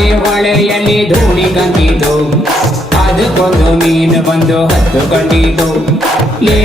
ಕೈಪಾಡಿ ಹೊಳೆಯಲ್ಲಿ ದೋಣಿ ಕಂಡಿತು, ಅದಕ್ಕೊಂದು ಮೀನು ಬಂದು ಹತ್ತು ಕಂಡಿತು. ಲೇ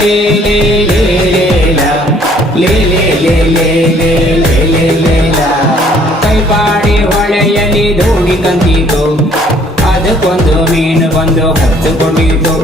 ಲೇ ಲೇ ಲೇ ಲೇಲ, ಲೇ ಲೇ ಲೇ ಲೇ ಲೇ ಲೇ ಲೇ ಲೇಲ. ಕೈಪಾಡಿ ಹೊಳೆಯಲ್ಲಿ ದೋಣಿ ಕಂಡಿತು, ಅದಕ್ಕೊಂದು ಮೀನು ಬಂದು ಹತ್ತುಕೊಂಡಿತು.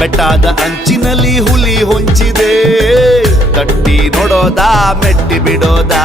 ಬೆಟ್ಟದ ಅಂಚಿನಲ್ಲಿ ಹುಲಿ ಹೊಂಚಿದೆ, ತಟ್ಟಿ ನೋಡೋದಾ ಮೆಟ್ಟಿ ಬಿಡೋದಾ.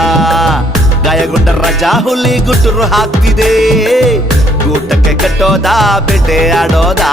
ಗಾಯಗೊಂಡ ರಜಾ ಹುಲಿ ಗುಟುರು ಹಾಕ್ತಿದೆ, ಗೂಟಕ್ಕೆ ಕಟ್ಟೋದಾ ಬೇಟೆ ಆಡೋದಾ.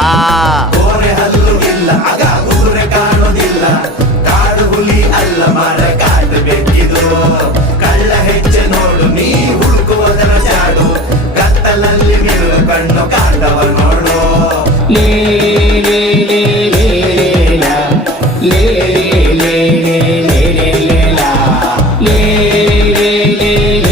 ಕೋರೆ ಹಲ್ಲು ಇಲ್ಲ ಆಗ ಊರೆ ಕಾಣೋದಿಲ್ಲ, ಕಾಡು ಹುಲಿ ಅಲ್ಲ ಮರ ಕಾಡು ಬೆಕ್ಕಿದು. ಕಳ್ಳ ಹೆಜ್ಜೆ ನೋಡು ನೀ ಹುಡುಕುವುದರ ಜಾಡು, ಕತ್ತಲಲ್ಲಿ ನಿಲ್ಲು ಕಣ್ಣು ಕಾಂಡವ ನೋಡು. ಲೇ